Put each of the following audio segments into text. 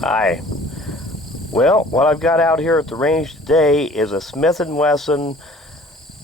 Hi. Well, what I've got out here at the range today is a Smith Wesson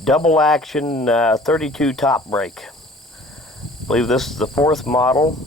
double action 32 top break. I believe this is the fourth model.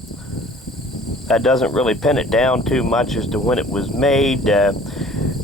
That doesn't really pin it down too much as to when it was made.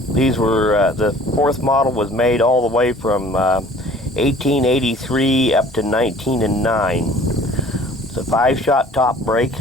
These were the fourth model was made all the way from 1883 up to 1909. It's a 5-shot top break,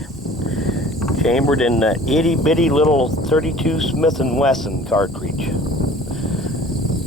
chambered in the itty-bitty little 32 Smith Wesson cartridge.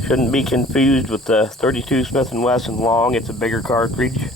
Shouldn't be confused with the 32 Smith Wesson long. It's a bigger cartridge.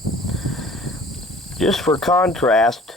Just for contrast,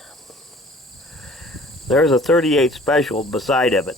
there's a 38 special beside of it.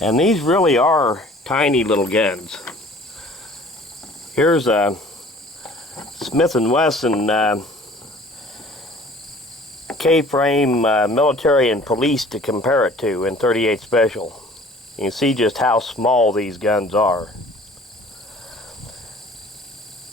And these really are tiny little guns. Here's a Smith & Wesson K-frame military and police to compare it to in 38 special. You can see just how small these guns are.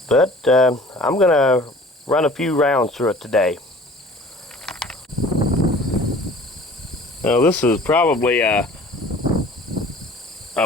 But I'm going to run a few rounds through it today. Now this is probably a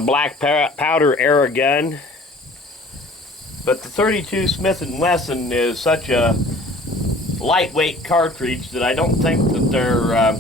black powder era gun, but the 32 Smith & Wesson is such a lightweight cartridge that I don't think that they're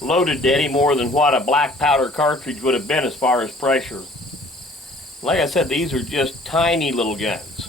loaded to any more than what a black powder cartridge would have been as far as pressure. Like I said, these are just tiny little guns.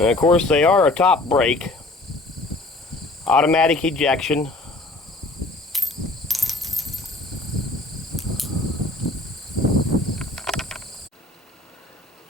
And of course they are a top break, automatic ejection.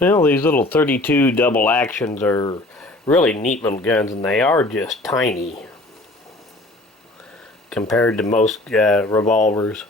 Well, these little 32 double actions are really neat little guns, and they are just tiny compared to most revolvers.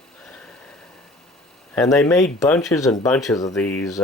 And they made bunches and bunches of these.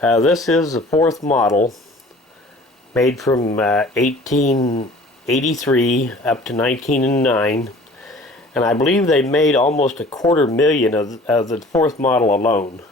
This is the fourth model, made from 1883 up to 1909, and I believe they made almost 250,000 of the fourth model alone.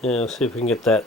Yeah, let's see if we can get that.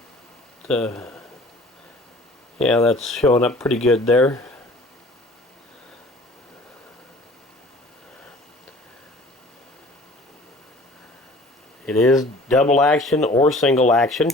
Yeah, that's showing up pretty good there. It is double action or single action.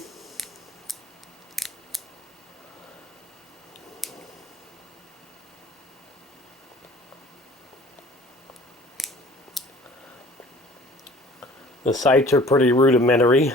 The sights are pretty rudimentary,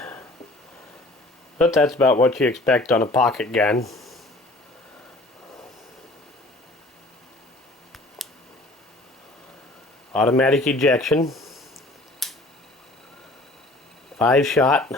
but that's about what you expect on a pocket gun. Automatic ejection. 5-shot.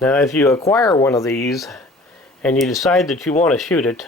Now if you acquire one of these and you decide that you want to shoot it,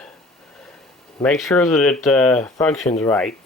make sure that it functions right.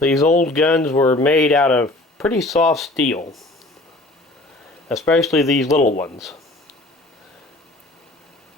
These old guns were made out of pretty soft steel, especially these little ones.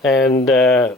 And the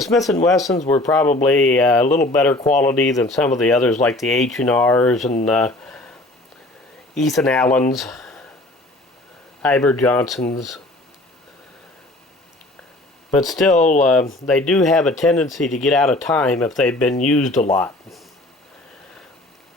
Smith & Wessons were probably a little better quality than some of the others, like the H&Rs and Ethan Allen's, Iver Johnson's. But still, they do have a tendency to get out of time if they've been used a lot.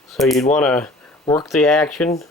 So you'd want to work the action,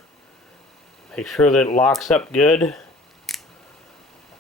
make sure that it locks up good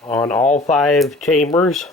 on all 5 chambers.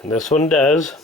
And this one does.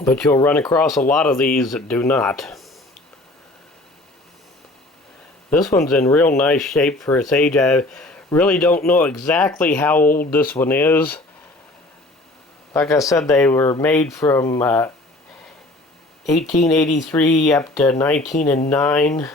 But you'll run across a lot of these that do not. This one's in real nice shape for its age. I really don't know exactly how old this one is. Like I said, they were made from 1883 up to 1909.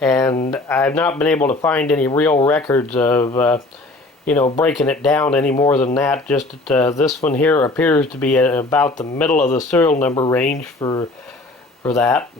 And I've not been able to find any real records of, breaking it down any more than that. Just that this one here appears to be at about the middle of the serial number range for that.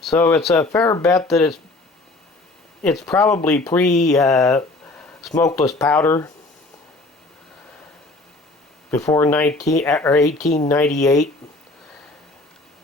So it's a fair bet that it's probably pre-smokeless powder before 1898.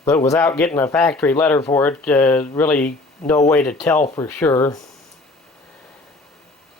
But without getting a factory letter for it, really no way to tell for sure.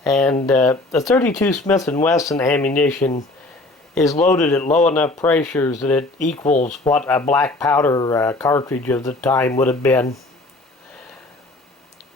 And the .32 Smith Wesson ammunition is loaded at low enough pressures that it equals what a black powder cartridge of the time would have been.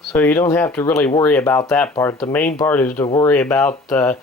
So you don't have to really worry about that part. The main part is to worry about the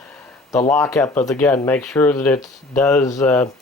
lockup of the gun. Make sure that the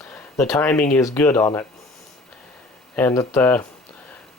timing is good on it, and that the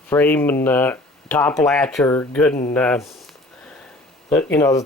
frame and top latch are good, and that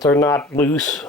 they're not loose.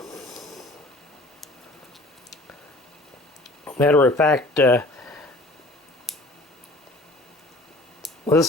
Matter of fact, this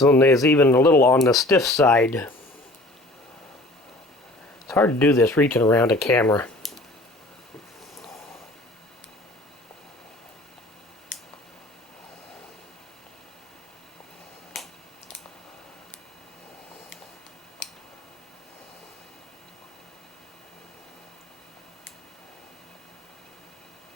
one is even a little on the stiff side. It's hard to do this reaching around a camera.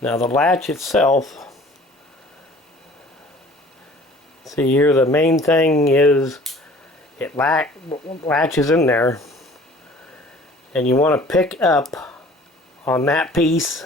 Now the latch itself, see here, the main thing is it latches in there, and you want to pick up on that piece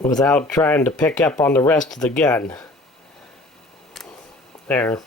without trying to pick up on the rest of the gun. There.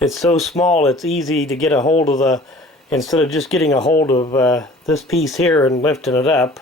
It's so small it's easy to get a hold of instead of just getting a hold of this piece here and lifting it up,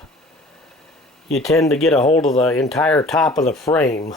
you tend to get a hold of the entire top of the frame.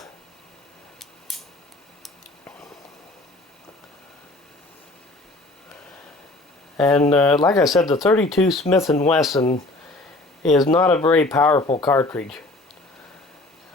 And like I said, the .32 Smith & Wesson is not a very powerful cartridge.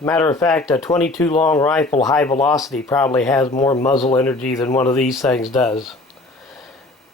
Matter of fact, a .22 long rifle high velocity probably has more muzzle energy than one of these things does.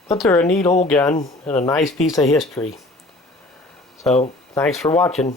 But they're a neat old gun and a nice piece of history. So, thanks for watching.